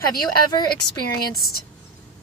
Have you ever experienced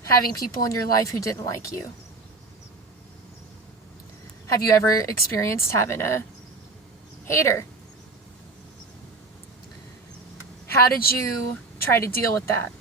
having people in your life who didn't like you? Have you ever experienced having a hater? How did you try to deal with that?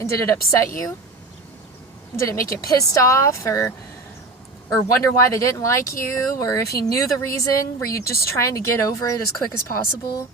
And did it upset you? Did it make you pissed off or wonder why they didn't like you? Or if you knew the reason, were you just trying to get over it as quick as possible?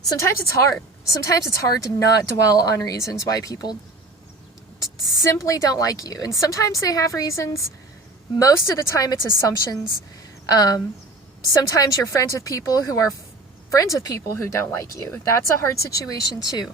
Sometimes it's hard. Sometimes it's hard to not dwell on reasons why people simply don't like you. And sometimes they have reasons. Most of the time it's assumptions. Sometimes you're friends with people who are friends with people who don't like you. That's a hard situation too.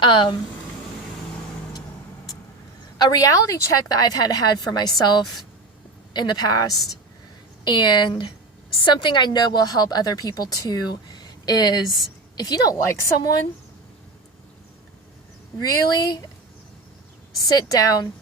A reality check that I've had for myself in the past, and something I know will help other people too, is if you don't like someone, really sit down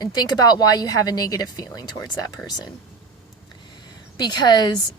and think about why you have a negative feeling towards that person. Because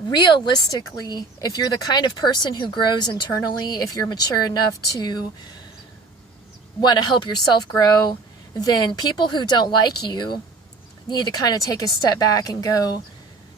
realistically, if you're the kind of person who grows internally, if you're mature enough to want to help yourself grow, then people who don't like you need to kind of take a step back and go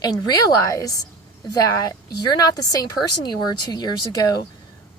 and realize that you're not the same person you were 2 years ago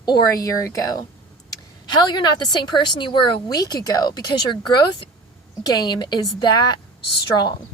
or a year ago. Hell, you're not the same person you were a week ago, because your growth game is that strong.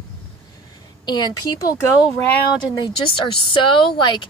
And people go around and they just are so like,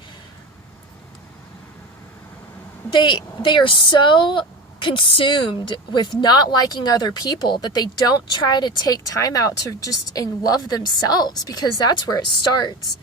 they are so consumed with not liking other people that they don't try to take time out to just and love themselves, because that's where it starts.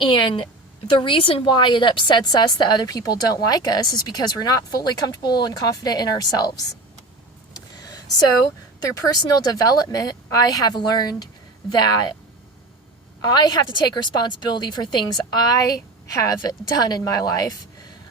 And the reason why it upsets us that other people don't like us is because we're not fully comfortable and confident in ourselves. So through personal development, I have learned that I have to take responsibility for things I have done in my life.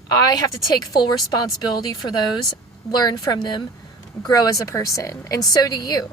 I have to take full responsibility for those, learn from them, grow as a person. And so do you.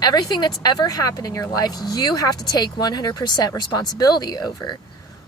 Everything that's ever happened in your life, you have to take 100% responsibility over,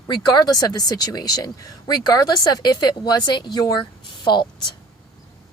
regardless of the situation, regardless of if it wasn't your fault.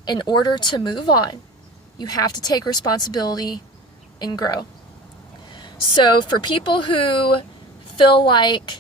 In order to move on, you have to take responsibility and grow. So for people who feel like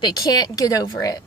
they can't get over it,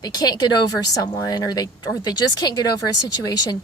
they can't get over someone, or they just can't get over a situation,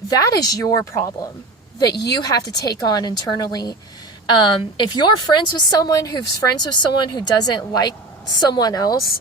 that is your problem that you have to take on internally. If you're friends with someone who's friends with someone who doesn't like someone else,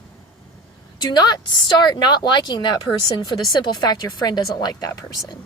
do not start not liking that person for the simple fact your friend doesn't like that person.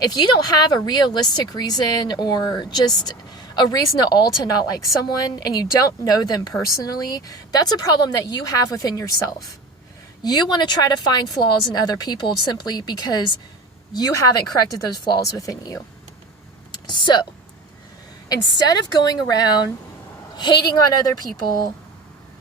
If you don't have a realistic reason or just a reason at all to not like someone, and you don't know them personally, that's a problem that you have within yourself. You want to try to find flaws in other people simply because you haven't corrected those flaws within you. So, instead of going around hating on other people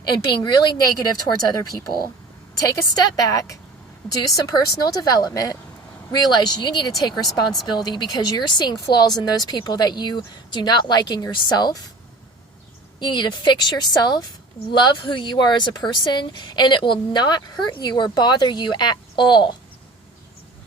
and being really negative towards other people, take a step back, do some personal development, realize you need to take responsibility because you're seeing flaws in those people that you do not like in yourself. You need to fix yourself, love who you are as a person, and it will not hurt you or bother you at all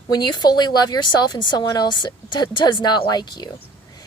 when you fully love yourself and someone else does not like you.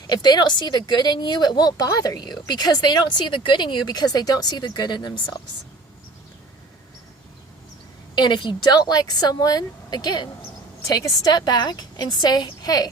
If they don't see the good in you, it won't bother you, because they don't see the good in you because they don't see the good in themselves. And if you don't like someone, again, take a step back and say, hey,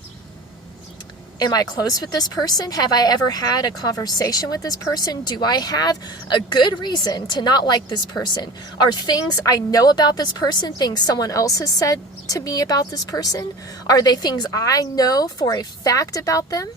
am I close with this person? Have I ever had a conversation with this person? Do I have a good reason to not like this person? Are things I know about this person things someone else has said to me about this person? Are they things I know for a fact about them?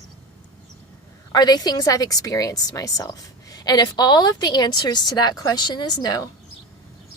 Are they things I've experienced myself? And if all of the answers to that question is no,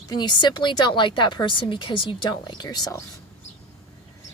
then you simply don't like that person because you don't like yourself.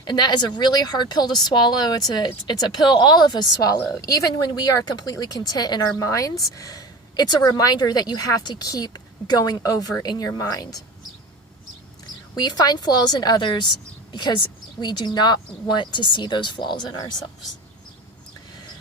And that is a really hard pill to swallow. It's a pill all of us swallow. Even when we are completely content in our minds, it's a reminder that you have to keep going over in your mind. We find flaws in others because we do not want to see those flaws in ourselves.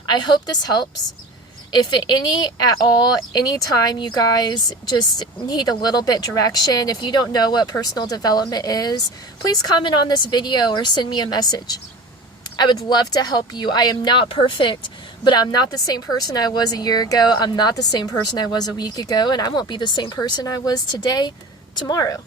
I hope this helps. If at any time you guys just need a little bit direction, if you don't know what personal development is, please comment on this video or send me a message. I would love to help you. I am not perfect, but I'm not the same person I was a year ago. I'm not the same person I was a week ago, and I won't be the same person I was today, tomorrow.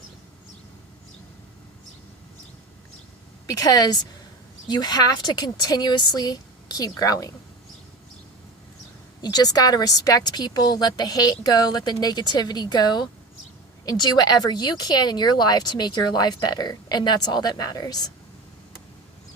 Because you have to continuously keep growing. You just got to respect people, let the hate go, let the negativity go, and do whatever you can in your life to make your life better. And that's all that matters.